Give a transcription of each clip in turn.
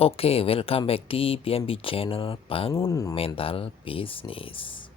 Oke, welcome back di PMB Channel Bangun Mental Bisnis.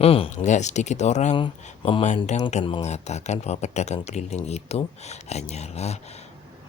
Nggak sedikit orang memandang dan mengatakan bahwa pedagang keliling itu hanyalah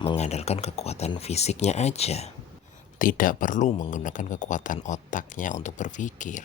mengandalkan kekuatan fisiknya aja. Tidak perlu menggunakan kekuatan otaknya untuk berpikir.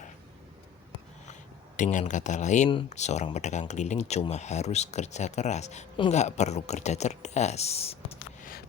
Dengan kata lain, seorang pedagang keliling cuma harus kerja keras, nggak perlu kerja cerdas.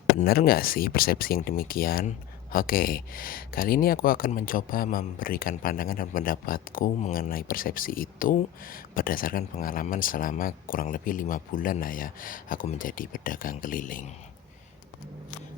Benar nggak sih persepsi yang demikian? Oke, kali ini aku akan mencoba memberikan pandangan dan pendapatku mengenai persepsi itu berdasarkan pengalaman selama kurang lebih 5 bulan lah ya, aku menjadi pedagang keliling.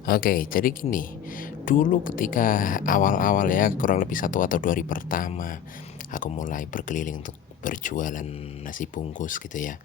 Oke, jadi gini, dulu ketika awal-awal ya, kurang lebih 1 atau 2 hari pertama, aku mulai berkeliling untuk berjualan nasi bungkus gitu ya.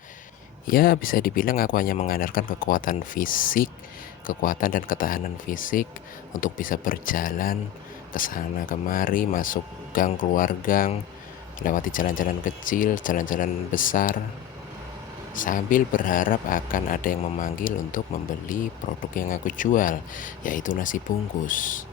Ya, bisa dibilang aku hanya mengandalkan kekuatan fisik, kekuatan dan ketahanan fisik untuk bisa berjalan ke sana kemari, masuk gang, keluar gang, lewati jalan-jalan kecil, jalan-jalan besar, sambil berharap akan ada yang memanggil untuk membeli produk yang aku jual, yaitu nasi bungkus.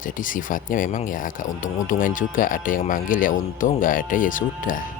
Jadi sifatnya memang ya agak untung-untungan juga, ada yang manggil ya untung, nggak ada ya sudah.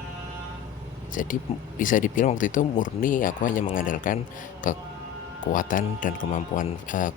Jadi bisa dibilang waktu itu murni aku hanya mengandalkan kekuatan dan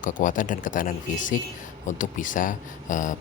kekuatan dan ketahanan fisik untuk bisa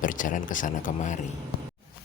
berjalan ke sana kemari.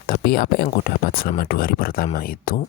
Tapi apa yang ku dapat selama 2 hari pertama itu,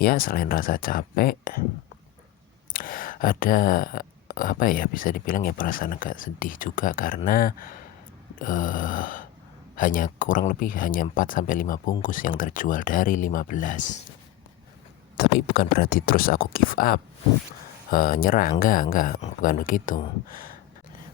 ya selain rasa capek, ada apa ya, bisa dibilang ya perasaan agak sedih juga karena hanya kurang lebih hanya 4 sampai 5 bungkus yang terjual dari 15. Tapi bukan berarti terus aku give up, nyerah, enggak, bukan begitu.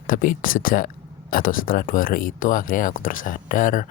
Tapi sejak atau setelah 2 hari itu akhirnya aku tersadar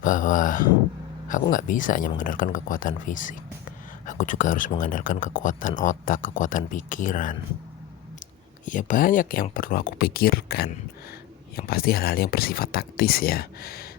bahwa aku nggak bisa hanya mengandalkan kekuatan fisik. Aku juga harus mengandalkan kekuatan otak, kekuatan pikiran. Ya banyak yang perlu aku pikirkan. Yang pasti hal-hal yang bersifat taktis ya.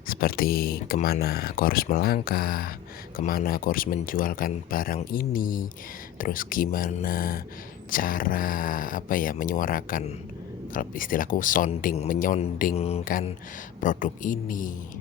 Seperti kemana aku harus melangkah, kemana aku harus menjualkan barang ini, terus gimana cara menyuarakan, kalau istilahku menyondingkan produk ini.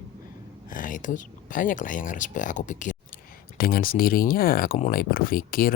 Nah itu banyak lah yang harus aku pikir. Dengan sendirinya aku mulai berpikir,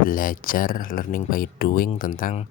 belajar, learning by doing tentang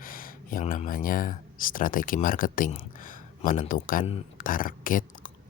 yang namanya strategi marketing, menentukan target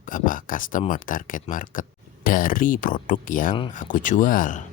target market dari produk yang aku jual.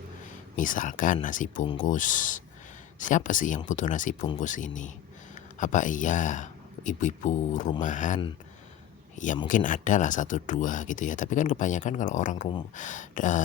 Misalkan nasi bungkus, siapa sih yang butuh nasi bungkus ini? Apa iya ibu-ibu rumahan? Ya mungkin ada lah 1 2 gitu ya, tapi kan kebanyakan kalau orang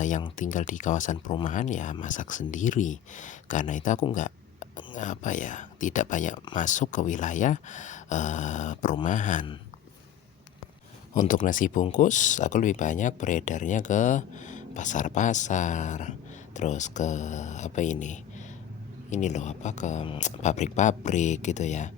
yang tinggal di kawasan perumahan ya masak sendiri. Karena itu aku nggak tidak banyak masuk ke wilayah perumahan. Untuk nasi bungkus, aku lebih banyak beredarnya ke pasar-pasar, terus ke ke pabrik-pabrik gitu ya,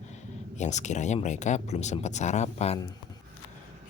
yang sekiranya mereka belum sempat sarapan.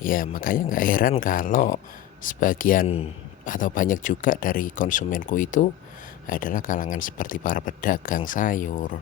Ya makanya nggak heran kalau sebagian atau banyak juga dari konsumenku itu adalah kalangan seperti para pedagang sayur,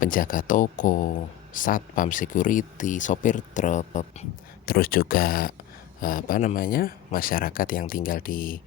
penjaga toko, satpam security, sopir truk, terus juga masyarakat yang tinggal di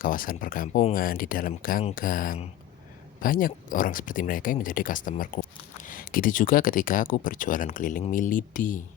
kawasan perkampungan, di dalam gang-gang. Banyak orang seperti mereka yang menjadi customerku. Gitu juga ketika aku berjualan keliling Milidi.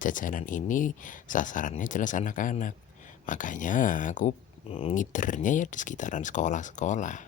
Jajanan ini sasarannya jelas anak-anak. Makanya aku ngidernya ya di sekitaran sekolah-sekolah.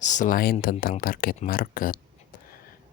Selain tentang target market,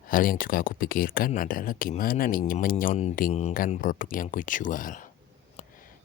hal yang juga aku pikirkan adalah gimana nih menyondingkan produk yang kujual.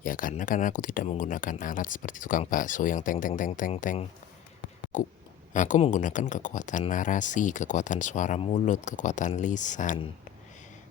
Ya karena aku tidak menggunakan alat seperti tukang bakso yang teng teng teng teng teng. Aku menggunakan kekuatan narasi, kekuatan suara mulut, kekuatan lisan.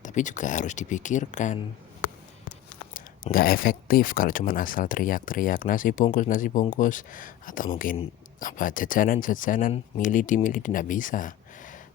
Tapi juga harus dipikirkan. Nggak efektif kalau cuma asal teriak-teriak nasi bungkus atau mungkin jajanan milih di nggak bisa.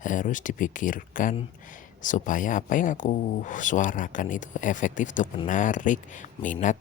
Harus dipikirkan supaya apa yang aku suarakan itu efektif untuk menarik minat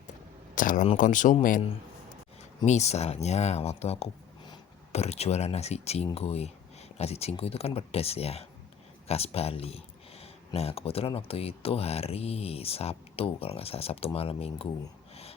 calon konsumen. Misalnya waktu aku berjualan nasi jinggoy itu kan pedas ya, khas Bali. Nah, kebetulan waktu itu hari Sabtu, kalau nggak salah Sabtu malam minggu.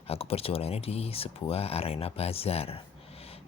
Aku berjualannya di sebuah arena bazar.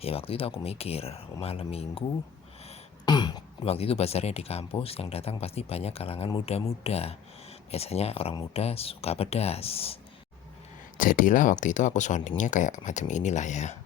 Ya waktu itu aku mikir, malam minggu, waktu itu bazarnya di kampus, yang datang pasti banyak kalangan muda-muda. Biasanya orang muda suka pedas. Jadilah waktu itu aku soundingnya kayak macam inilah ya.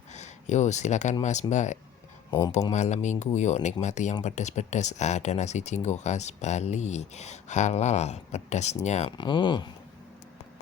Yo silakan mas mbak, mumpung malam minggu, yuk nikmati yang pedas-pedas. Ada nasi jinggo khas Bali, halal pedasnya.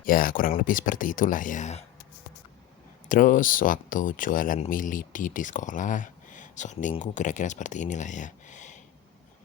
Ya kurang lebih seperti itulah ya. Terus waktu jualan milidi di sekolah, soundingku kira-kira seperti inilah ya.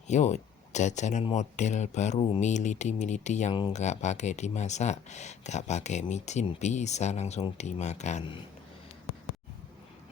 Yo jajanan model baru milidi yang nggak pakai dimasak, nggak pakai micin, bisa langsung dimakan.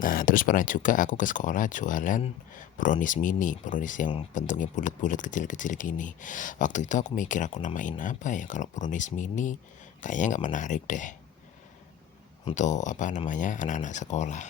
Nah terus pernah juga aku ke sekolah jualan brownies mini, brownies yang bentuknya bulat-bulat kecil-kecil gini. Waktu itu aku mikir aku namain apa ya, kalau brownies mini kayaknya nggak menarik deh untuk apa namanya anak-anak sekolah.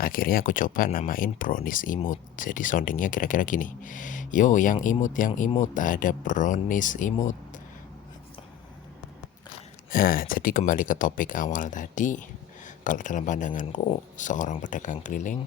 Akhirnya aku coba namain brownies imut. Jadi soundingnya kira-kira gini. Yo yang imut ada brownies imut. Nah jadi kembali ke topik awal tadi. Kalau dalam pandanganku seorang pedagang keliling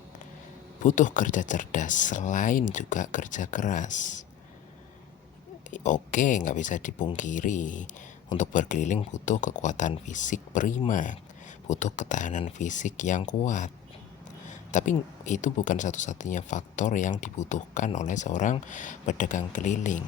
butuh kerja cerdas selain juga kerja keras. Oke, nggak bisa dipungkiri, untuk berkeliling butuh kekuatan fisik prima, butuh ketahanan fisik yang kuat. Tapi itu bukan satu-satunya faktor yang dibutuhkan oleh seorang pedagang keliling.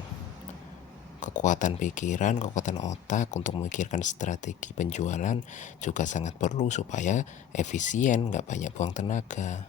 Kekuatan pikiran, kekuatan otak untuk memikirkan strategi penjualan juga sangat perlu supaya efisien, nggak banyak buang tenaga.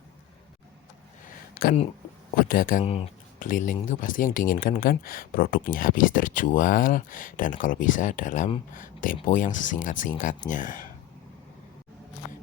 Kan pedagang keliling itu pasti yang diinginkan kan produknya habis terjual dan kalau bisa dalam tempo yang sesingkat-singkatnya.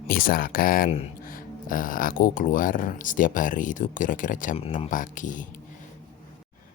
Misalkan aku keluar setiap hari itu kira-kira jam 6 pagi.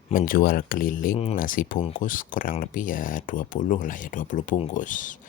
Menjual keliling nasi bungkus kurang lebih ya 20 lah ya, 20 bungkus.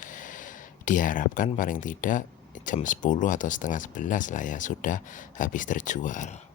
Diharapkan paling tidak jam 10 atau setengah 11 lah ya sudah habis terjual.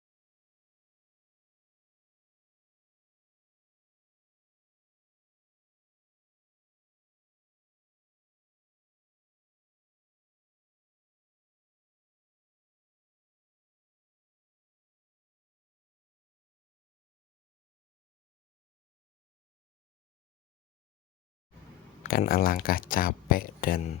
Kan alangkah capek dan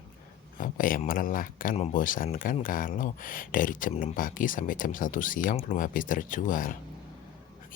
apa ya, melelahkan, membosankan kalau dari jam 6 pagi sampai jam 1 siang belum habis terjual.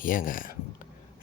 Iya nggak?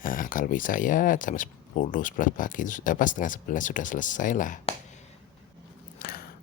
Nah, kalau bisa ya jam 10 11 pagi itu apa setengah 11 sudah selesai lah.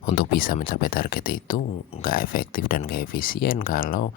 Untuk bisa mencapai target itu nggak efektif dan nggak efisien kalau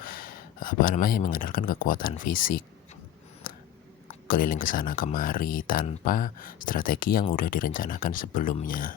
apa namanya mengandalkan kekuatan fisik, keliling ke sana kemari tanpa strategi yang udah direncanakan sebelumnya.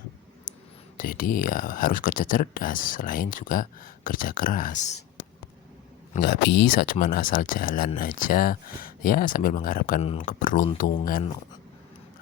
Jadi ya harus kerja cerdas, selain juga kerja keras. Nggak bisa cuman asal jalan aja ya sambil mengharapkan keberuntungan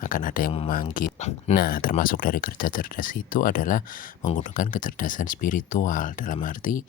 akan ada yang memanggil. Nah termasuk dari kerja cerdas itu adalah menggunakan kecerdasan spiritual, dalam arti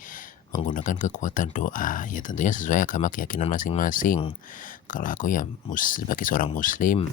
menggunakan kekuatan doa, ya tentunya sesuai agama keyakinan masing-masing. Kalau aku ya sebagai seorang muslim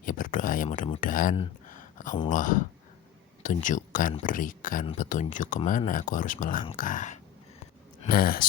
ya berdoa ya mudah-mudahan Allah tunjukkan, berikan petunjuk kemana aku harus melangkah. Nah,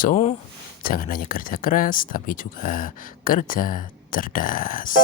jangan hanya kerja keras, tapi juga kerja cerdas.